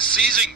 I'm seizing.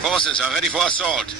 Forces are ready for assault.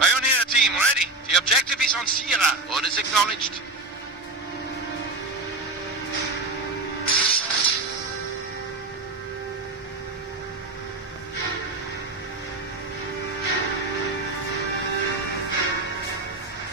Pioneer team ready. The objective is on Sierra. Orders acknowledged.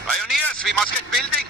Pioneers, we must get building.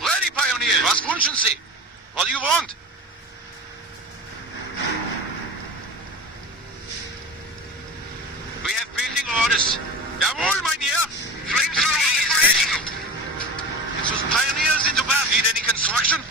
Ready, Pioneers. Was wünschen Sie? What do you want? We have building orders. Jawohl, mein Herr. Flamethrower is ready. Jetzt was Pioneers into battle. Need any construction?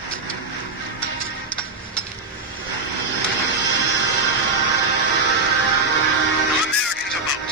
No Americans about.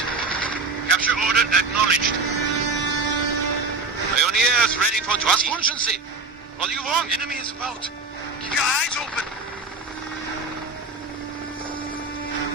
Capture order acknowledged. Pioneers ready for duty. Was wünschen Sie? What do you want? Enemy is about. Keep your eyes open.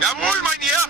Jawohl, mein Herr.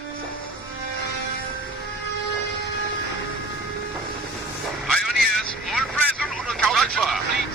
Pioneers, all present on the counter fleet.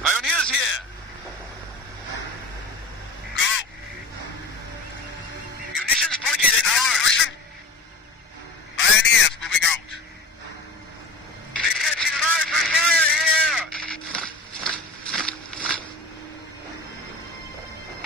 Pioneers here. Go. Munitions point is ours. Pioneers moving out. They're catching rifle fire here.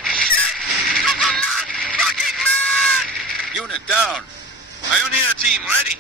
Shit! You're the last fucking man! Unit down. Pioneer team ready.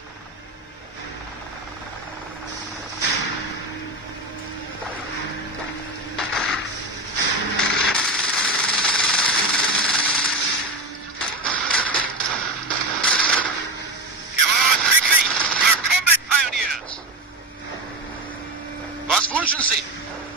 Was wünschen Sie?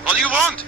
What do you want?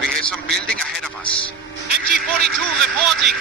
We have some building ahead of us. MG-42 reporting.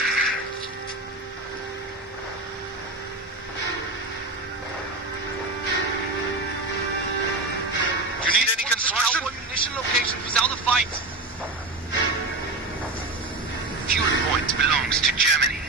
You need any construction? Munition location without a fight. Fuel point belongs to Germany.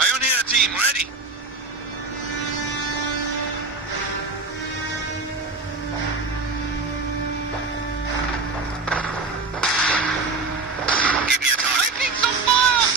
Pioneer team ready. Give me a target. Taking some fire.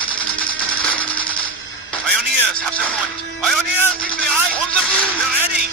Pioneers have the point. Pioneers is behind. On the move. They're ready.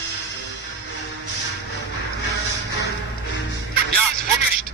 Ja, finished.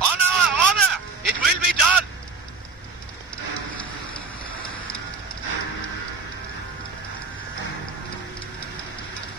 Honor. It will be done.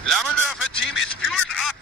Flammenwerfer team is fueled up.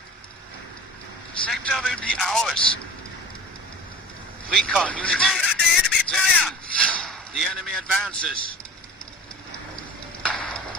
Sector will be ours. Recon units. The enemy fire. The enemy advances.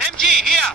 MG here.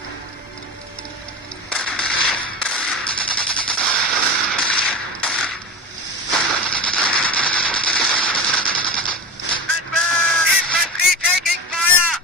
Infantry taking fire.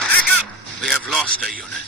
Back up. We have lost a unit.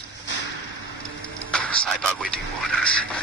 Sniper waiting orders. I'd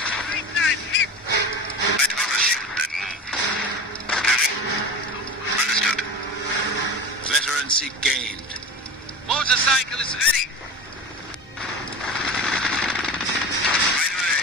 rather shoot than move. Understood. Veterancy gained. Motorcycle is ready. Right away.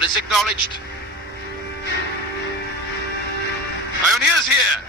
Orders acknowledged. Pioneers here.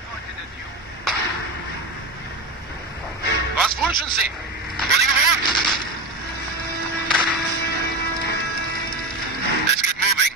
Was wünschen Sie? What do you want? Let's get moving.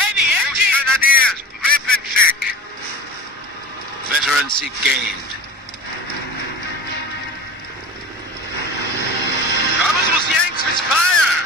Heavy MG! Grenadiers, weapon check. Veterancy gained. Covers was Yanks with fire.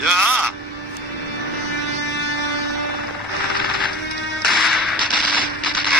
Ja.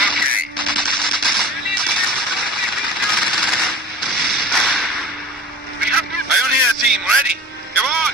Okay. We have Pioneer team ready. Come on.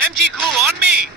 MG crew on me!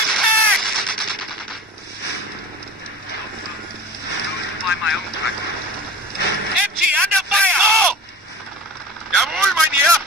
Attack! By my own truck. MG under fire! Go! Jawohl, mein Herr.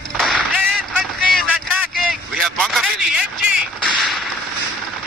Infantry is attacking! We have bunker Heavy building. MG!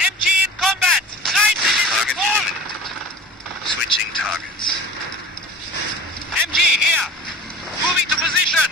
MG in combat! Lines in Target full! eliminated. Switching targets. MG here! Moving to position!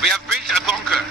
We have built a bunker.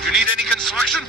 Do you need any construction?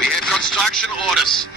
We have construction orders.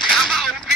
Wir haben AOP.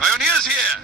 Pioneers here.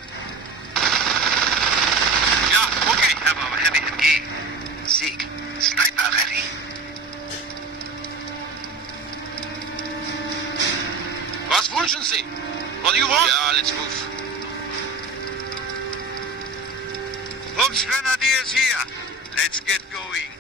Yeah, okay. Have our heavy MG. Sieg. Sniper ready. Was wünschen Sie? What do you want? Yeah, let's move. Folks, Grenadiers here. Let's get going.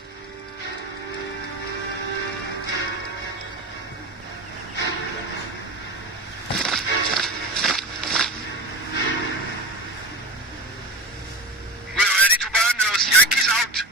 We're ready to burn those Yankees out.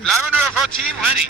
Flammenwerfer team ready.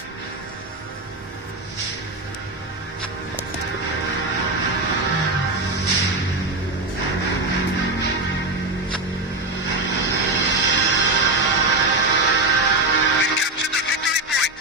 We've captured the victory point.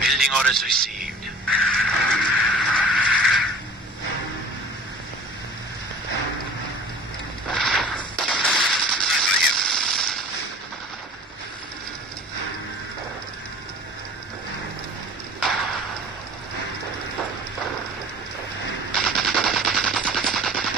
Building orders received.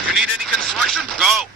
You need any construction? Go.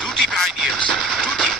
Duty pioneers. Duty.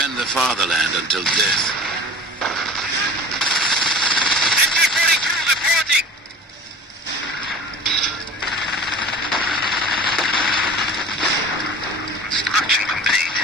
defend the fatherland until death. MG-42 reporting. Construction complete.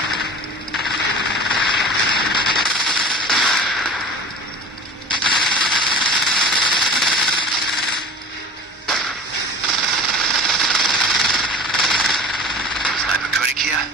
Sniper Koenig here.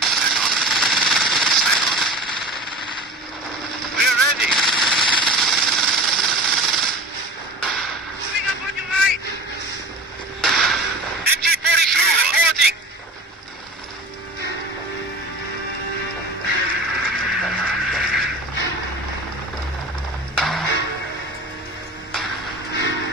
Stand on. Stand on. We're ready. Moving up on your right. MG-42 reporting.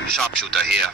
Sharpshooter here.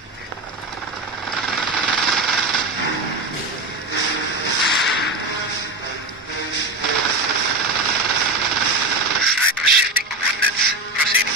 Sniper shifting coordinates. Proceeding.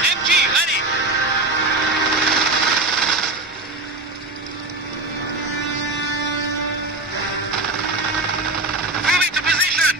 MG ready. Moving to position.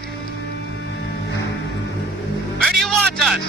Where do you want us?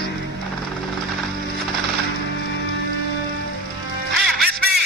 Move with me.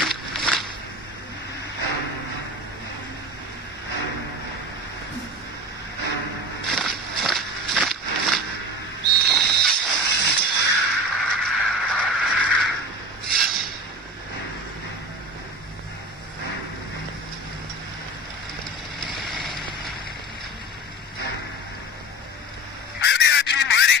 Pioneer team ready?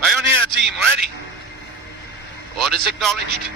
Pioneer team ready. Orders acknowledged.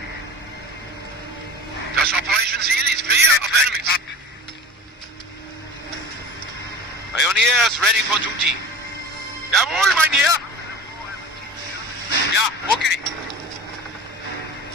Das Operation Seal is clear of enemies. Up. Pioneers ready for duty. Jawohl, mein Herr. Ja, okay.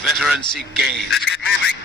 Veteran seek gain. Let's get moving.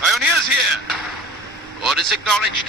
Pioneers here. Orders acknowledged.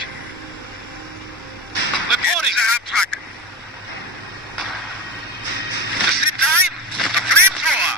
Reporting. The hub truck. Just in time. The flamethrower.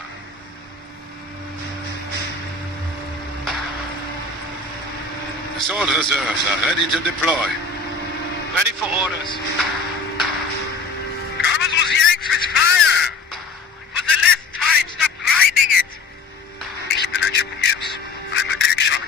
Assault reserves are ready to deploy. Ready for orders. Cover those Yanks with fire. For the last time, stop grinding it. Ich bin ein Sprungschuss. I'm a crack shot.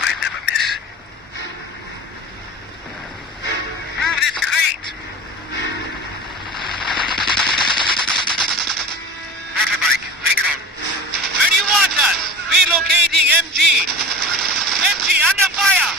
I never miss. Move this crate. Motorbike, recon. Where do you want us? Relocating MG. MG under fire.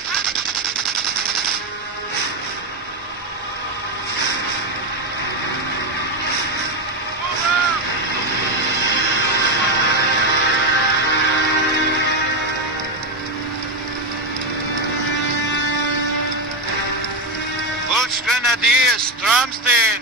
Volksgrenadiers, Stromsten.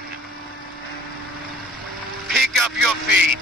Pick up your feet.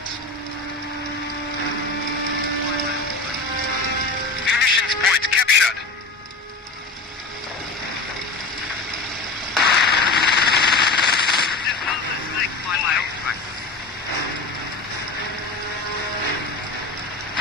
Munitions point captured.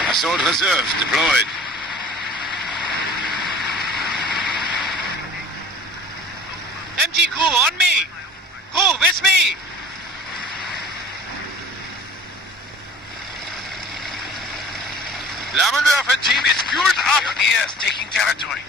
Assault reserves deployed. MG crew on me. Crew with me. Flammenwerfer team is fueled up. Pioneers taking territory.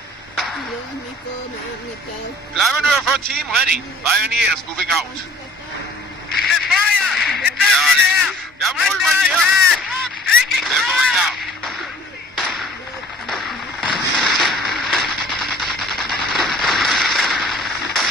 Flammenwerfer team ready. Pioneers moving out. Fire! Ja, jawohl, mein Herr. Taking They're going down.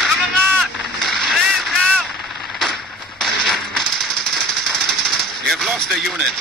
Coming on! Hands out! We have lost a unit.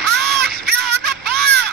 Cruise! We're under fire!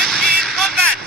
MG in combat!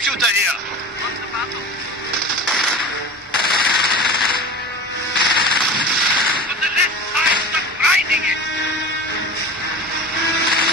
sharpshooter here. But the left side, stop riding it.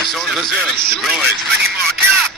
Assault reserves Shooting deployed. it anymore. Get up!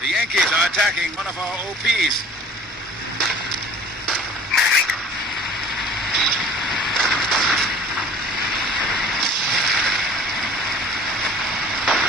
The Yankees are attacking one of our OPs.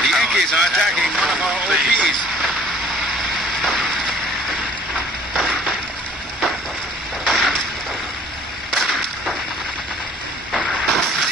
The Yankees are attacking one of our OPs.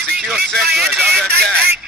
Secure sector is under attack.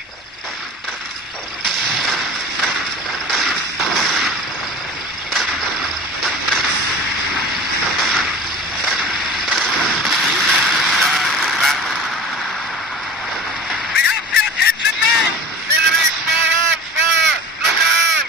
We have the attention now! Enemy small arms fire! Look out!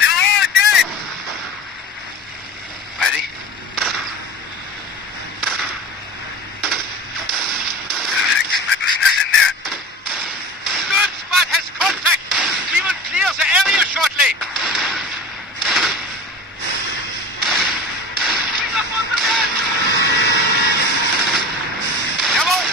They're all dead! Ready? Perfect. Sniper's nest in there. Good spot has contact. We will clear the area shortly. Keep up on the man. Jawohl.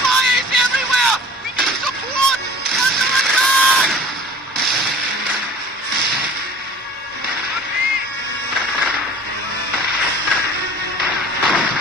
Fire is everywhere. We need support. Under attack.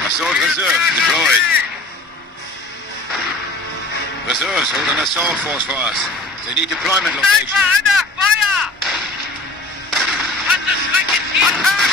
Assault reserves deployed. Reserves hold an assault force for us. They need deployment location. Sniper under fire. Panzerschreck ist hier. Attack.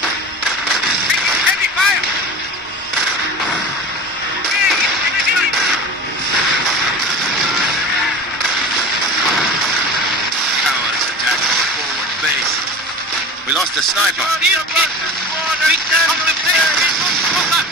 Taking heavy fire. Okay, it's enemy. Cowards attack our forward base. We lost a sniper. Field kit. Bring them from the place. Schusswaffen.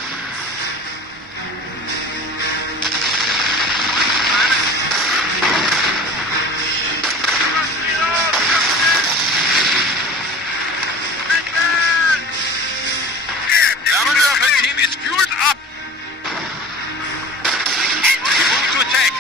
The Manöver team is fueled up! Move to attack.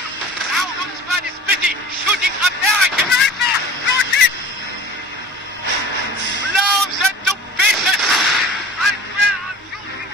Now Huntsman is busy shooting Americans. Shoot it! Blow them to pieces. I swear I'll shoot you.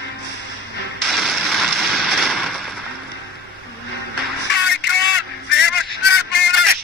My God! They have a sniper on us!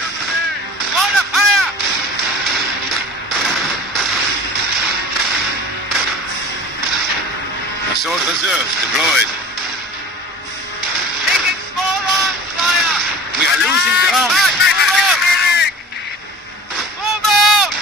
Understood. Order fire. Assault reserves deployed. Taking small arms fire. We are losing ground. Move out.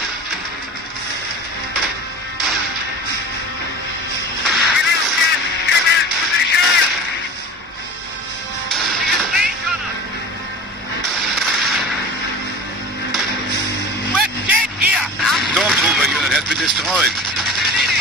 We're dead here. Stormtrooper unit has been destroyed.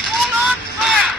Small arms fire.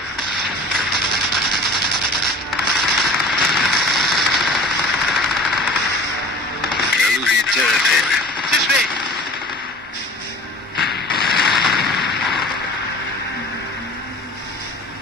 We are losing territory. This way.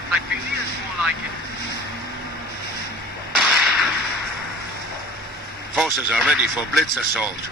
Siberia's more like it. Forces are ready for blitz assault.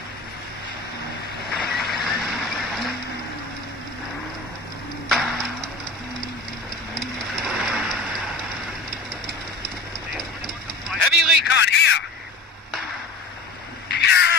Heavy recon here.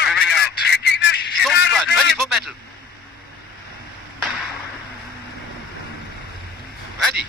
Moving out. Taking the shit out Stormfront, of them! ready for battle. Ready.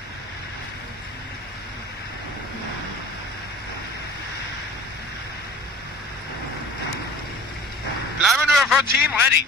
Flammenwerfer team ready.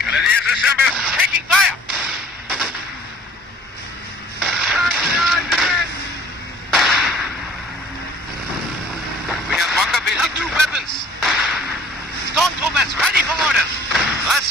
Grenadiers assembled. Taking fire. We have bunker building. Have two weapons. Stormtroopers ready for orders. Was?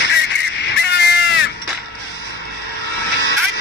Taking fire! I'm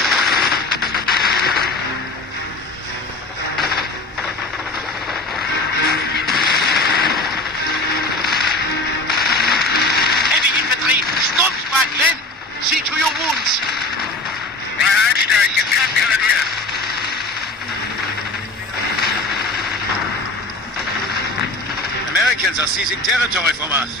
Americans are seizing territory from us.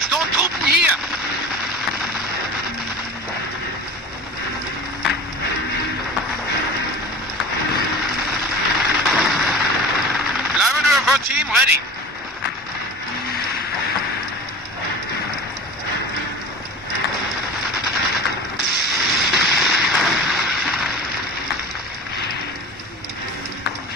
Sturmtruppen hier! Flammenwerfer team ready.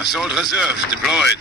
Assault reserves deployed.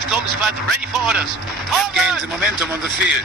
Sturmsquad ready for orders. We've gained the momentum on the field.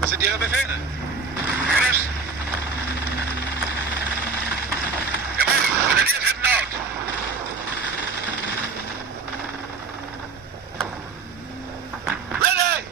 Was sind Ihre Befehle? Orders. Jawohl, Grenadiers heading out. Ready!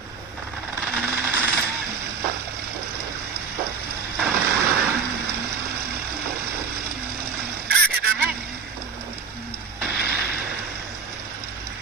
Get them move.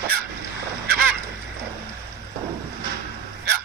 Ja, jawohl. Ja.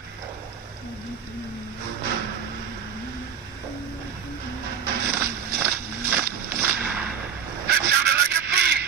That sounded like a boom.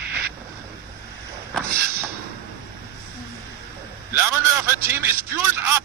Flammenwerfer team is fueled up.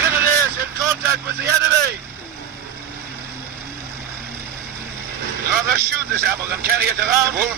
Grenadiers in contact with the enemy. Rather shoot this ammo than carry it around. Jawohl.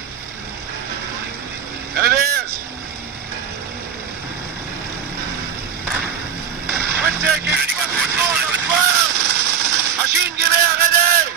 Grenadiers! We're taking fire. Maschinengewehr ready.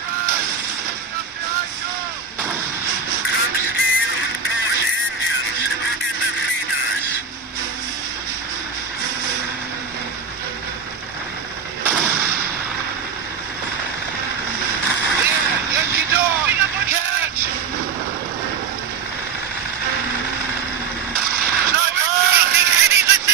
Yankee dog. Catch.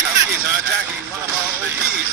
Yankees are attacking one of our OPs.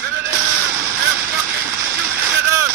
Grenadiers, they're fucking shooting at us.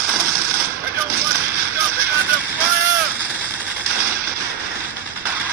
I don't want you stopping under fire.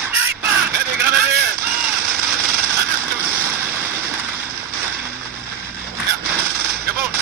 Sniper! Heavy Grenadiers! Understood. Ja, jawohl.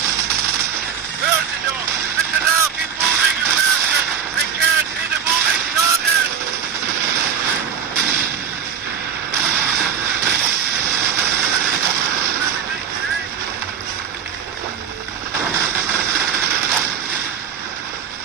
Hören Sie doch. Bitte now, keep moving, you bastard. I can't see the moving target.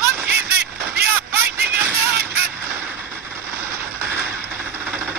What is it? We are fighting Americans!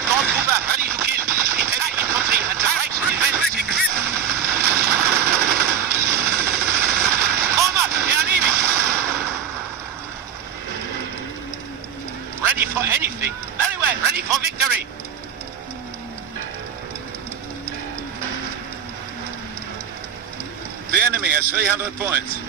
Stormtrooper, ready to kill. Attack infantry at the right defense. Form up, we are leaving. Ready for anything. Very well, ready for victory. The enemy has 300 points.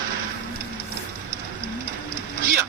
Hier.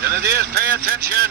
Grenadiers, pay attention.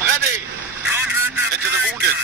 Ready. Get to the wounded.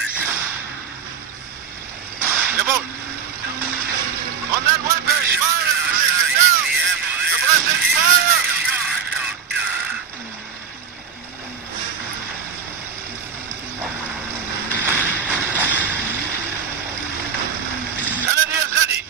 Jawohl. On that weapon, fire! Down! Suppressing fire! Grenadiers ready!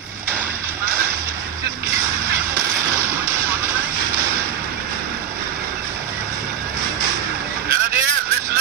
Grenadiers, listen up!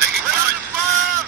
Taking point! Fire!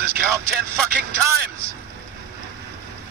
was this ground 10 fucking times!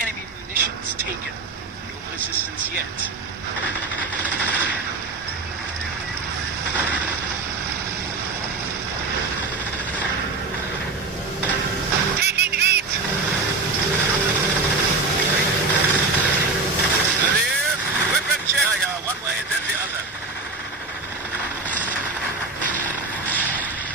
Enemy munitions taken. No resistance yet. Taking heat! Clear! Weapon check! Yeah, one way and then the other.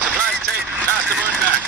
Supplies taken. Pass the word back.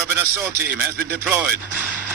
Urban assault team has been deployed.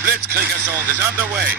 Blitzkrieg assault is underway.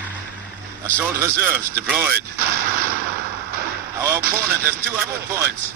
Assault reserves deployed. Our opponent has 200 points.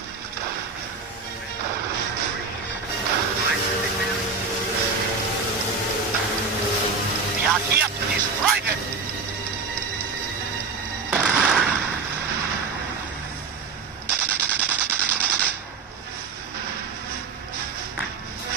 We are here to destroy them!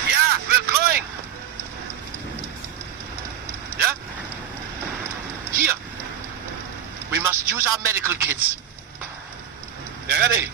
Yeah, we're going. Yeah? Here. We must use our medical kits. We're ready.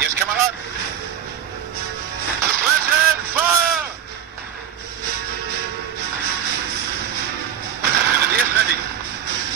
Yes, Kamerad. Suppressing fire! Grenadier is ready.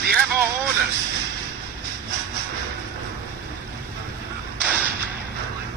We have our orders.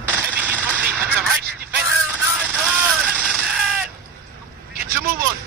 Heavy infantry at the right defense. Get to move on.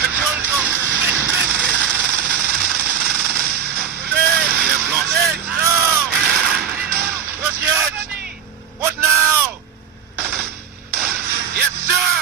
Control room. We have lost it. No! What's yet? What now? Yes, sir!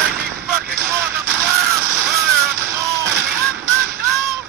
Taking fucking water! Fire! Fire on the move!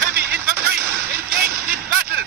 Heavy infantry engaged in battle.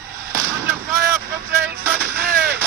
Under fire from the infantry!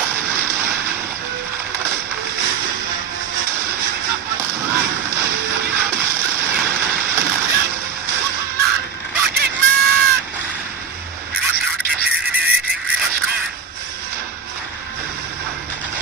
Fucking man! We must not keep humiliating. We must go.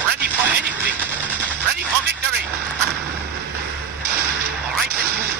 Ready for anything. Ready for victory. All right, let's move.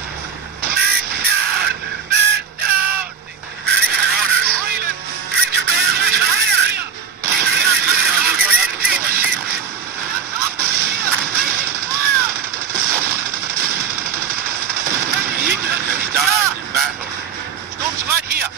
Man down! Man down! Ready for orders. Bring to bear with fire! England has died in battle. Storm's right here.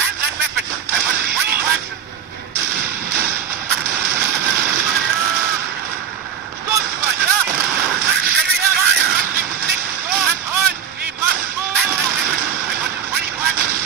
Land that weapon. I want ready for action. Storm's right here. Receiving fire! Stand on. We must move. Land that weapon. I want ready for action.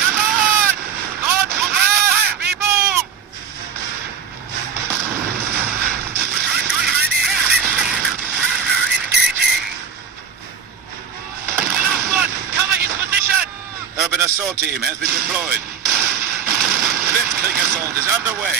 Come on. Don't move fire. We move. Gun ready. Engaging. Last one. Cover his position. Urban assault team has been deployed. Blitzkrieg assault is underway.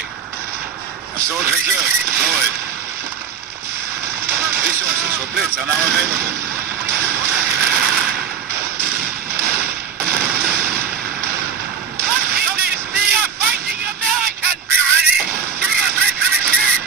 Assault reserves deployed. Resources for Blitz are now available. We are fighting Americans. We are ready. Do not let them escape.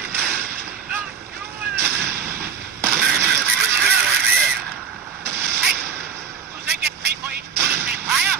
Hey, do they get paid for each bullet they fire?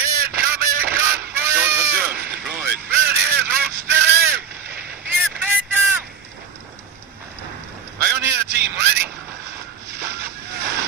Incoming gunfire! Assault reserves deployed. There it is, hold steady! Here, man down. Pioneer team ready.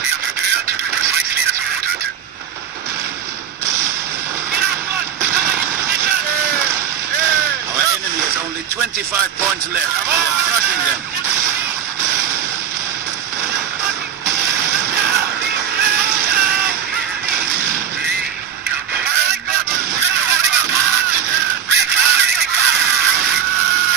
We are prepared to do precisely as ordered. Get up, one. Cover his position. Our enemy has only 25 points left. Crushing them.